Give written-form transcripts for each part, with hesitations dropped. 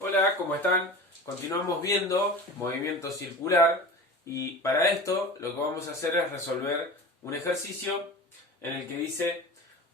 Hola, ¿cómo están? Continuamos viendo movimiento circular y para esto lo que vamos a hacer es resolver un ejercicio en el que dice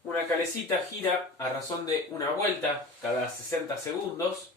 una calecita gira a razón de una vuelta cada 60 segundos,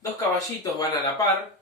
dos caballitos van a la par,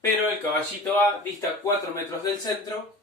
pero el caballito A dista 4 metros del centro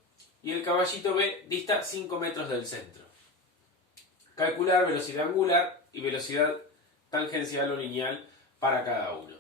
y el caballito B dista 5 metros del centro. Calcular velocidad angular y velocidad tangencial o lineal para cada uno.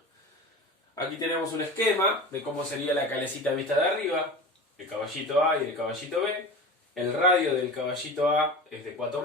Aquí tenemos un esquema de cómo sería la calecita vista de arriba, el caballito A y el caballito B. El radio del caballito A es de 4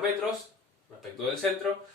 metros respecto del centro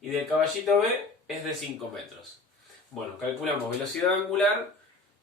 y del caballito B es de 5 metros. Bueno, calculamos velocidad angular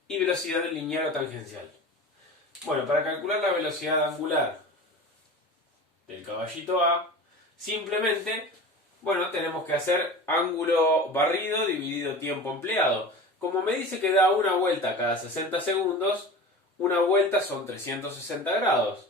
y velocidad lineal o tangencial. Bueno, para calcular la velocidad angular del caballito A, simplemente, tenemos que hacer ángulo barrido dividido tiempo empleado. Como me dice que da una vuelta cada 60 segundos, una vuelta son 360 grados.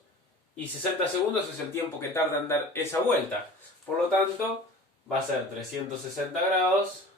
Y 60 segundos es el tiempo que tarda en dar esa vuelta. Por lo tanto, va a ser 360 grados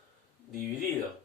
dividido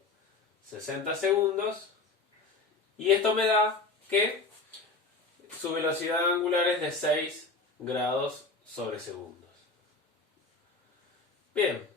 60 segundos. Y esto me da que su velocidad angular es de 6 grados sobre segundos. Bien,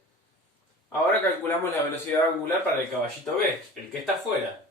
ahora calculamos la velocidad angular para el caballito B, el que está afuera.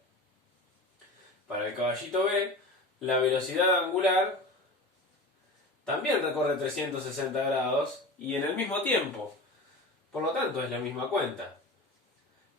Para el caballito B, la velocidad angular también recorre 360 grados y en el mismo tiempo. Por lo tanto, es la misma cuenta.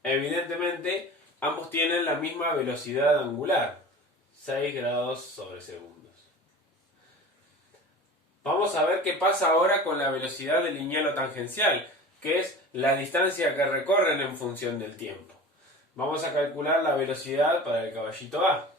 Evidentemente, ambos tienen la misma velocidad angular, 6 grados sobre segundos. Vamos a ver qué pasa ahora con la velocidad de lineal o tangencial, que es la distancia que recorren en función del tiempo. Vamos a calcular la velocidad para el caballito A.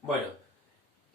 Bueno,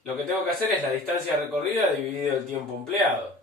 lo que tengo que hacer es la distancia recorrida dividido el tiempo empleado.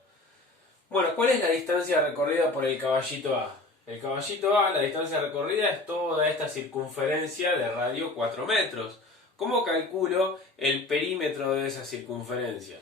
Bueno, ¿cuál es la distancia recorrida por el caballito A? El caballito A, la distancia recorrida es toda esta circunferencia de radio 4 metros. ¿Cómo calculo el perímetro de esa circunferencia?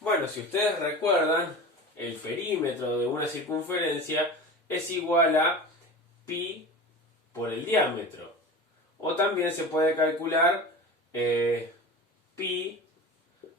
Bueno, si ustedes recuerdan, el perímetro de una circunferencia es igual a pi por el diámetro. O también se puede calcular pi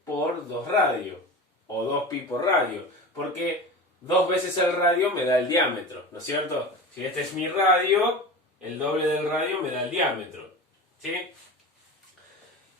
por 2 radio. O 2 pi por radio. Porque 2 veces el radio me da el diámetro, ¿no es cierto? Si este es mi radio, el doble del radio me da el diámetro. ¿Sí?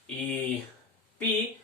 Y pi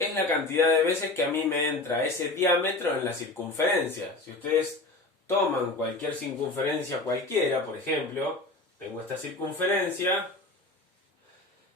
es la cantidad de veces que a mí me entra ese diámetro en la circunferencia. Si ustedes toman cualquier circunferencia cualquiera, por ejemplo, tengo esta circunferencia,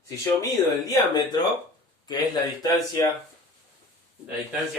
si yo mido el diámetro, que es la distancia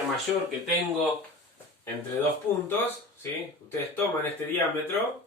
mayor que tengo entre dos puntos, ¿sí? Ustedes toman este diámetro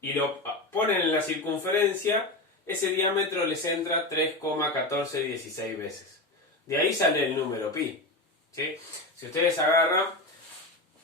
y lo ponen en la circunferencia. Ese diámetro les entra 3,1416 veces. De ahí sale el número pi. ¿Sí? Si ustedes agarran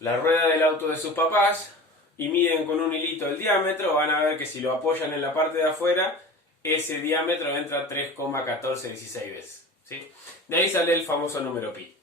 la rueda del auto de sus papás y miden con un hilito el diámetro, van a ver que si lo apoyan en la parte de afuera, ese diámetro entra 3,1416 veces. ¿Sí? De ahí sale el famoso número pi.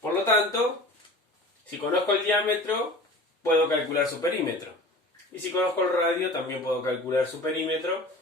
Por lo tanto, si conozco el diámetro, puedo calcular su perímetro. Y si conozco el radio, también puedo calcular su perímetro.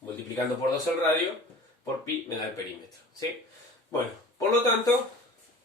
Multiplicando por 2 el radio, por pi me da el perímetro. ¿Sí? Bueno, por lo tanto,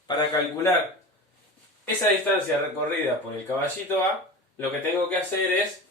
para calcular esa distancia recorrida por el caballito A, lo que tengo que hacer es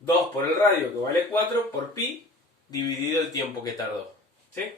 2 por el radio, que vale 4, por pi, dividido el tiempo que tardó. ¿Sí?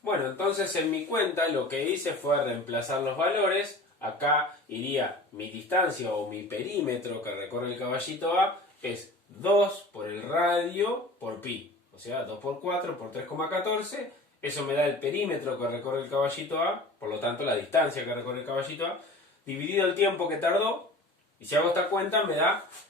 Bueno, entonces en mi cuenta lo que hice fue reemplazar los valores. Acá iría mi distancia o mi perímetro que recorre el caballito A, es 2 por el radio por pi. O sea, 2 por 4 por 3,14. Eso me da el perímetro que recorre el caballito A, por lo tanto la distancia que recorre el caballito A, dividido el tiempo que tardó. Y si hago esta cuenta me da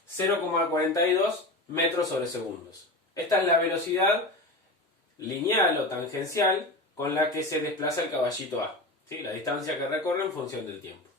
0,42 metros sobre segundos. Esta es la velocidad lineal o tangencial con la que se desplaza el caballito A. ¿Sí? La distancia que recorre en función del tiempo.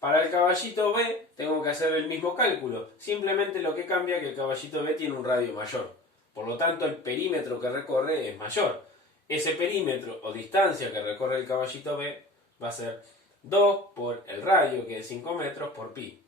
Para el caballito B tengo que hacer el mismo cálculo. Simplemente lo que cambia es que el caballito B tiene un radio mayor. Por lo tanto, el perímetro que recorre es mayor. Ese perímetro o distancia que recorre el caballito B va a ser 2 por el radio, que es 5 metros, por pi.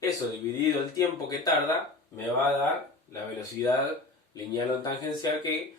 Eso dividido el tiempo que tarda, me va a dar la velocidad lineal o tangencial que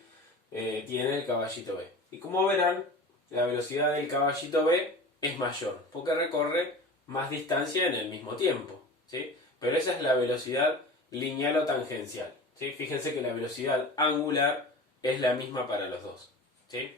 tiene el caballito B. Y como verán, la velocidad del caballito B es mayor, porque recorre más distancia en el mismo tiempo, ¿sí? Pero esa es la velocidad lineal o tangencial, ¿sí? Fíjense que la velocidad angular es la misma para los dos, ¿sí?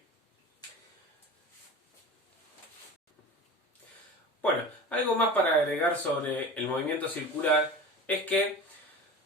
Bueno, algo más para agregar sobre el movimiento circular es que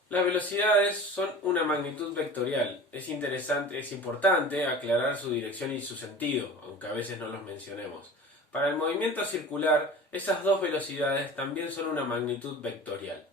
las velocidades son una magnitud vectorial. Es interesante, es importante aclarar su dirección y su sentido, aunque a veces no los mencionemos. Para el movimiento circular, esas dos velocidades también son una magnitud vectorial.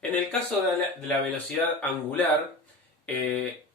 En el caso de la velocidad angular,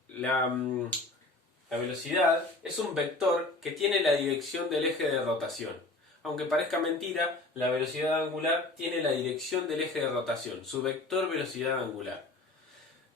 la velocidad es un vector que tiene la dirección del eje de rotación. Aunque parezca mentira, la velocidad angular tiene la dirección del eje de rotación, su vector velocidad angular.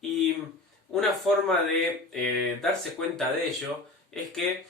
Y una forma de darse cuenta de ello es que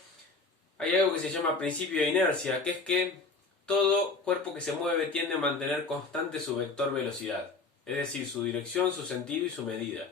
hay algo que se llama principio de inercia, que es que todo cuerpo que se mueve tiende a mantener constante su vector velocidad, es decir, su dirección, su sentido y su medida.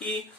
Y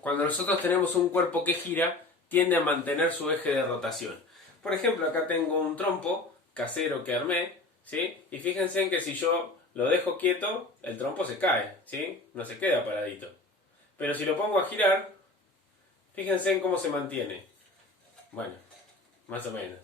cuando nosotros tenemos un cuerpo que gira, tiende a mantener su eje de rotación. Por ejemplo, acá tengo un trompo casero que armé, ¿sí? Y fíjense en que si yo lo dejo quieto, el trompo se cae, ¿sí? No se queda paradito. Pero si lo pongo a girar, fíjense en cómo se mantiene. Bueno, más o menos.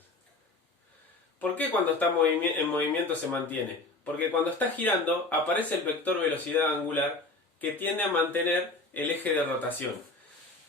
¿Por qué cuando está en movimiento se mantiene? Porque cuando está girando aparece el vector velocidad angular que tiende a mantener el eje de rotación.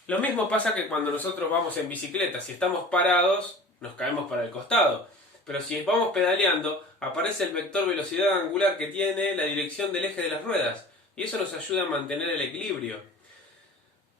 Lo mismo pasa que cuando nosotros vamos en bicicleta. Si estamos parados, nos caemos para el costado. Pero si vamos pedaleando, aparece el vector velocidad angular que tiene la dirección del eje de las ruedas. Y eso nos ayuda a mantener el equilibrio.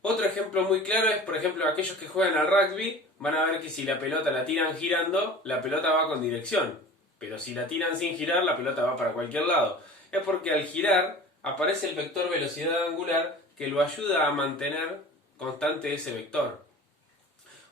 Otro ejemplo muy claro es, por ejemplo, aquellos que juegan al rugby van a ver que si la pelota la tiran girando, la pelota va con dirección. Pero si la tiran sin girar, la pelota va para cualquier lado. Es porque al girar aparece el vector velocidad angular que lo ayuda a mantener constante ese vector.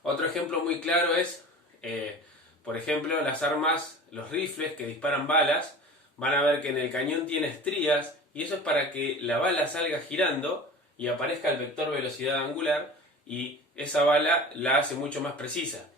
Otro ejemplo muy claro es, por ejemplo, las armas, los rifles que disparan balas, van a ver que en el cañón tiene estrías y eso es para que la bala salga girando y aparezca el vector velocidad angular y esa bala la hace mucho más precisa.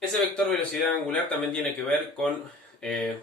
Ese vector velocidad angular también tiene que ver con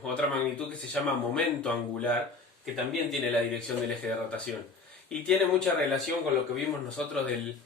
otra magnitud que se llama momento angular, que también tiene la dirección del eje de rotación. Y tiene mucha relación con lo que vimos nosotros de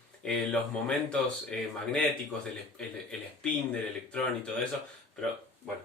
los momentos magnéticos, del el spin del electrón y todo eso. Pero bueno,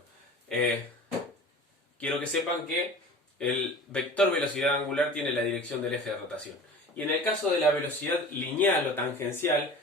quiero que sepan que el vector velocidad angular tiene la dirección del eje de rotación. Y en el caso de la velocidad lineal o tangencial,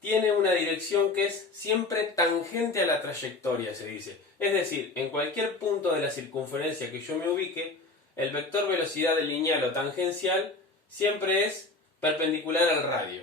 tiene una dirección que es siempre tangente a la trayectoria, se dice. Es decir, en cualquier punto de la circunferencia que yo me ubique, el vector velocidad lineal o tangencial siempre es perpendicular al radio.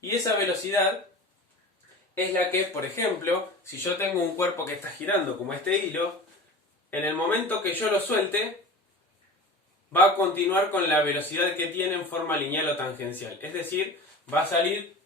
Y esa velocidad es la que, por ejemplo, si yo tengo un cuerpo que está girando como este hilo, en el momento que yo lo suelte, va a continuar con la velocidad que tiene en forma lineal o tangencial. Es decir, va a salir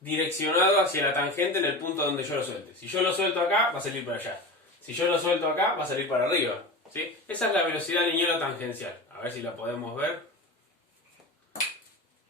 direccionado hacia la tangente en el punto donde yo lo suelte. Si yo lo suelto acá, va a salir para allá. Si yo lo suelto acá, va a salir para arriba, ¿sí? Esa es la velocidad lineal o tangencial. A ver si la podemos ver.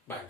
Bueno,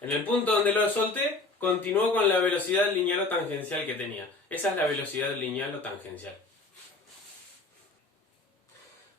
en el punto donde lo solté, continuó con la velocidad lineal o tangencial que tenía. Esa es la velocidad lineal o tangencial.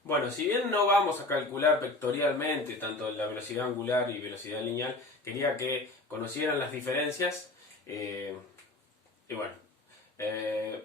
Bueno, si bien no vamos a calcular vectorialmente tanto la velocidad angular y velocidad lineal, quería que conocieran las diferencias. Y bueno,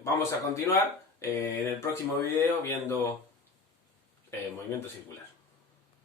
vamos a continuar en el próximo video viendo movimiento circular.